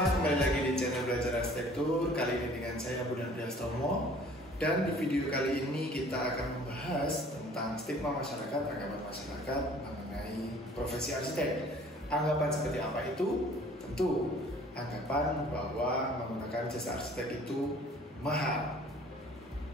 semua, kembali lagi di channel Belajar Arsitektur. Kali ini dengan saya Budi Priastomo. Dan di video kali ini kita akan membahas tentang stigma masyarakat, anggapan masyarakat mengenai profesi arsitek. Anggapan seperti apa itu? Tentu anggapan bahwa menggunakan jasa arsitek itu mahal.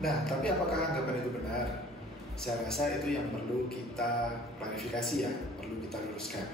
Nah, tapi apakah anggapan itu benar? Saya rasa itu yang perlu kita klarifikasi ya, perlu kita luruskan.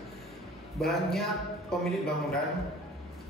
Banyak pemilik bangunan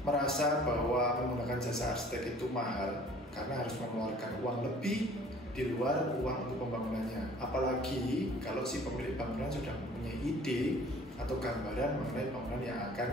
merasa bahwa menggunakan jasa arsitek itu mahal karena harus mengeluarkan uang lebih di luar uang untuk pembangunannya. Apalagi kalau si pemilik bangunan sudah mempunyai ide atau gambaran mengenai bangunan yang akan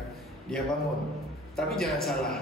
dia bangun. Tapi jangan salah,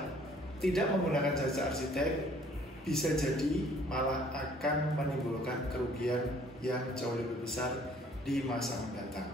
tidak menggunakan jasa arsitek bisa jadi malah akan menimbulkan kerugian yang jauh lebih besar di masa mendatang.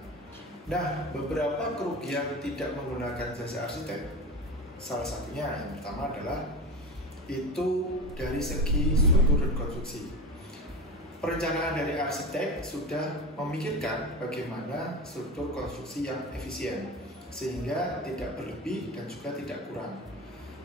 Nah, beberapa kerugian tidak menggunakan jasa arsitek, salah satunya yang pertama adalah itu dari segi struktur dan konstruksi. Perencanaan dari arsitek sudah memikirkan bagaimana struktur konstruksi yang efisien sehingga tidak berlebih dan juga tidak kurang.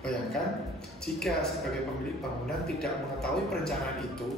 Bayangkan jika sebagai pemilik bangunan tidak mengetahui perencanaan itu,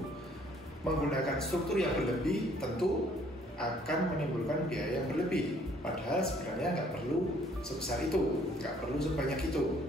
menggunakan struktur yang berlebih tentu akan menimbulkan biaya yang berlebih. Padahal sebenarnya nggak perlu sebesar itu, nggak perlu sebanyak itu.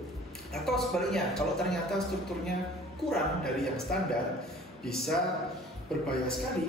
Atau sebaliknya, kalau ternyata strukturnya kurang dari yang standar, bisa berbahaya sekali,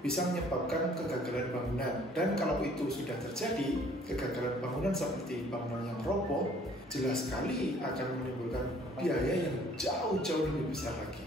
bisa menyebabkan kegagalan bangunan. Dan kalau itu sudah terjadi, kegagalan bangunan seperti bangunan yang roboh, jelas sekali akan menimbulkan biaya yang jauh-jauh lebih besar lagi.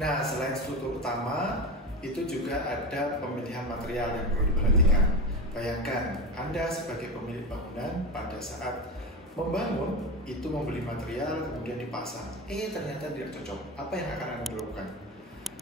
Nah, selain struktur utama, itu juga ada pemilihan material yang perlu diperhatikan. Bayangkan, Anda sebagai pemilik bangunan pada saat membangun, itu membeli material kemudian dipasang. Ternyata tidak cocok. Apa yang akan Anda lakukan?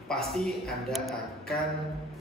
Pasti Anda akan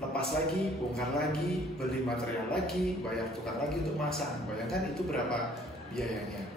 lepas lagi, bongkar lagi, beli material lagi, bayar tukang lagi untuk masang. Bayangkan itu berapa biayanya.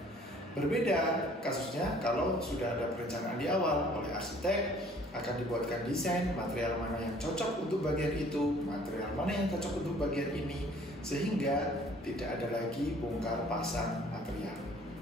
Berbeda kasusnya kalau sudah ada perencanaan di awal oleh arsitek, akan dibuatkan desain material mana yang cocok untuk bagian itu, material mana yang cocok untuk bagian ini, sehingga tidak ada lagi bongkar pasang material.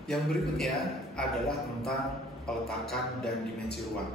Yang berikutnya adalah tentang peletakan dan dimensi ruang.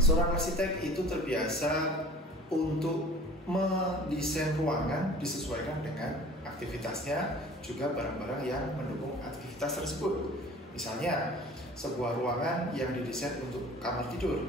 Seorang arsitek itu terbiasa untuk mendesain ruangan disesuaikan dengan aktivitasnya, juga barang-barang yang mendukung aktivitas tersebut. Misalnya, sebuah ruangan yang didesain untuk kamar tidur,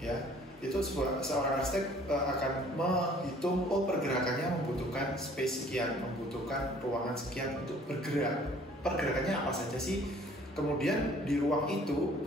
ya, itu seorang arsitek akan menghitung pergerakannya membutuhkan space sekian, membutuhkan ruangan sekian untuk bergerak. Pergerakannya apa saja sih? Kemudian di ruang itu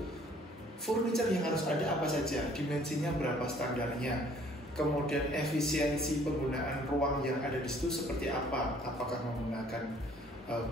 furniture yang harus ada apa saja, dimensinya berapa standarnya, kemudian efisiensi penggunaan ruang yang ada di situ seperti apa, apakah menggunakan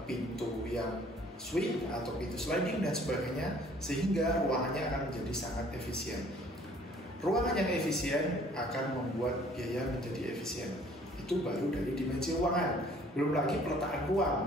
pintu yang swing atau pintu sliding dan sebagainya, sehingga ruangannya akan menjadi sangat efisien. Ruangan yang efisien akan membuat biaya menjadi efisien. Itu baru dari dimensi ruangan. Belum lagi peletakan ruang.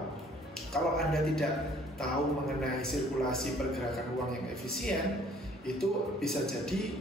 Kalau Anda tidak tahu mengenai sirkulasi pergerakan ruang yang efisien, itu bisa jadi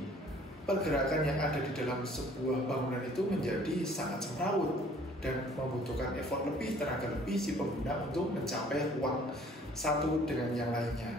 pergerakan yang ada di dalam sebuah bangunan itu menjadi sangat semrawut dan membutuhkan effort lebih, tenaga lebih si pengguna untuk mencapai ruang satu dengan yang lainnya.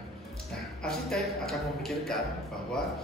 Nah, arsitek akan memikirkan bahwa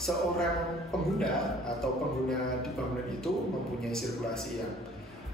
seorang pengguna atau pengguna di bangunan itu mempunyai sirkulasi yang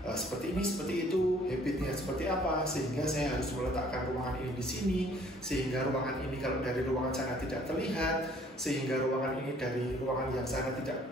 seperti ini, seperti itu, habitnya seperti apa, sehingga saya harus meletakkan ruangan ini di sini, sehingga ruangan ini kalau dari ruangan sana tidak terlihat, sehingga ruangan ini dari ruangan yang sana tidak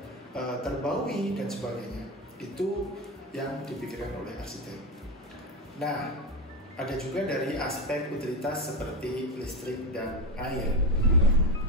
terbaui dan sebagainya. Itu yang dipikirkan oleh arsitek. Nah, ada juga dari aspek utilitas seperti listrik dan air,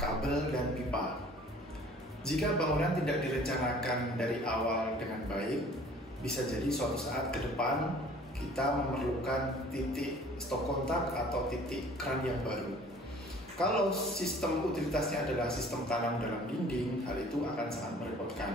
kabel dan pipa. Jika bangunan tidak direncanakan dari awal dengan baik, bisa jadi suatu saat ke depan kita memerlukan titik stop kontak atau titik kran yang baru. Kalau sistem utilitasnya adalah sistem tanam dalam dinding, hal itu akan sangat merepotkan.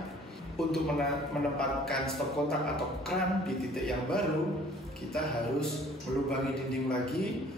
Untuk menempatkan stop kontak atau kran di titik yang baru, kita harus melubangi dinding lagi,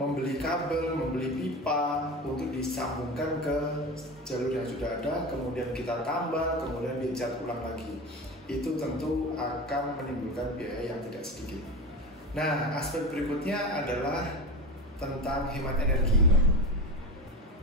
membeli kabel, membeli pipa untuk disambungkan ke jalur yang sudah ada, kemudian kita tambal, kemudian dicat ulang lagi. Itu tentu akan menimbulkan biaya yang tidak sedikit. Nah, aspek berikutnya adalah tentang hemat energi.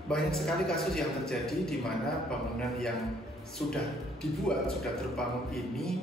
Banyak sekali kasus yang terjadi di mana bangunan yang sudah dibuat, sudah terbangun ini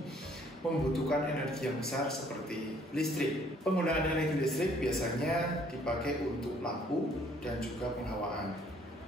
membutuhkan energi yang besar seperti listrik. Penggunaan energi listrik biasanya dipakai untuk lampu dan juga penghawaan.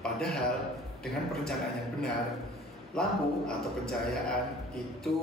Padahal dengan perencanaan yang benar, lampu atau pencahayaan itu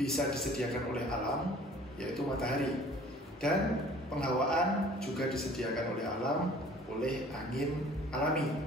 bisa disediakan oleh alam, yaitu matahari, dan penghawaan juga disediakan oleh alam, oleh angin alami.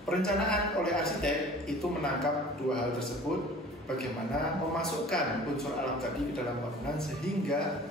Perencanaan oleh arsitek itu menangkap dua hal tersebut, bagaimana memasukkan unsur alam tadi ke dalam bangunan sehingga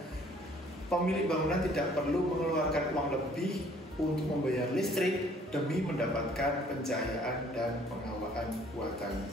pemilik bangunan tidak perlu mengeluarkan uang lebih untuk membayar listrik demi mendapatkan pencahayaan dan penghawaan buatan.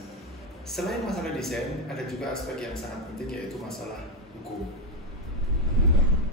Selain masalah desain, ada juga aspek yang sangat penting, yaitu masalah hukum.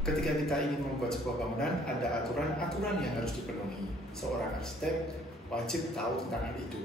Ketika kita ingin membuat sebuah bangunan, ada aturan-aturan yang harus dipenuhi. Seorang arsitek wajib tahu tentang hal itu.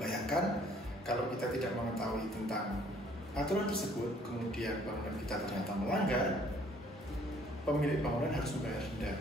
Bayangkan kalau kita tidak mengetahui tentang aturan tersebut, kemudian bangunan kita ternyata melanggar, pemilik bangunan harus membayar denda.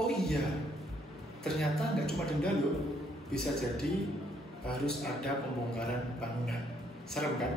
Oh iya, ternyata nggak cuma denda loh, bisa jadi harus ada pembongkaran bangunan. Serem kan?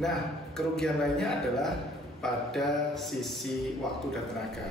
Nah, kerugian lainnya adalah pada sisi waktu dan tenaga.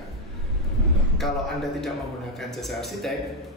Kalau Anda tidak menggunakan jasa arsitek,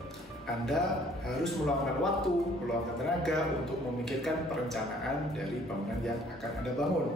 Anda harus meluangkan waktu, meluangkan tenaga untuk memikirkan perencanaan dari bangunan yang akan Anda bangun.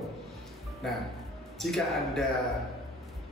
Nah, jika Anda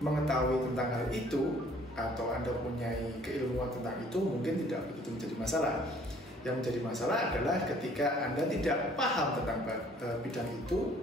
mengetahui tentang hal itu, atau Anda punya keilmuan tentang itu, mungkin tidak begitu menjadi masalah. Yang menjadi masalah adalah ketika Anda tidak paham tentang bidang itu,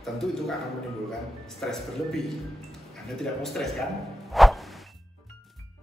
tentu itu akan menimbulkan stres berlebih. Anda tidak mau stres kan?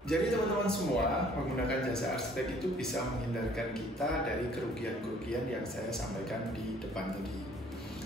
Jadi teman-teman semua, menggunakan jasa arsitek itu bisa menghindarkan kita dari kerugian-kerugian yang saya sampaikan di depan tadi.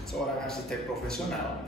Seorang arsitek profesional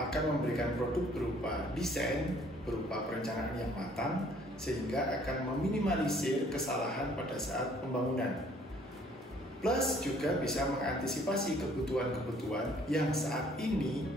akan memberikan produk berupa desain, berupa perencanaan yang matang, sehingga akan meminimalisir kesalahan pada saat pembangunan. Plus juga bisa mengantisipasi kebutuhan-kebutuhan yang saat ini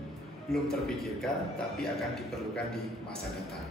belum terpikirkan tapi akan diperlukan di masa datang.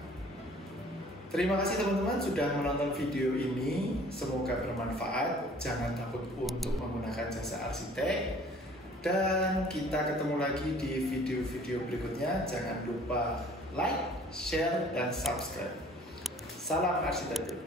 Terima kasih teman-teman sudah menonton video ini, semoga bermanfaat. Jangan takut untuk menggunakan jasa arsitek, dan kita ketemu lagi di video-video berikutnya. Jangan lupa like, share, dan subscribe. Salam arsitektur.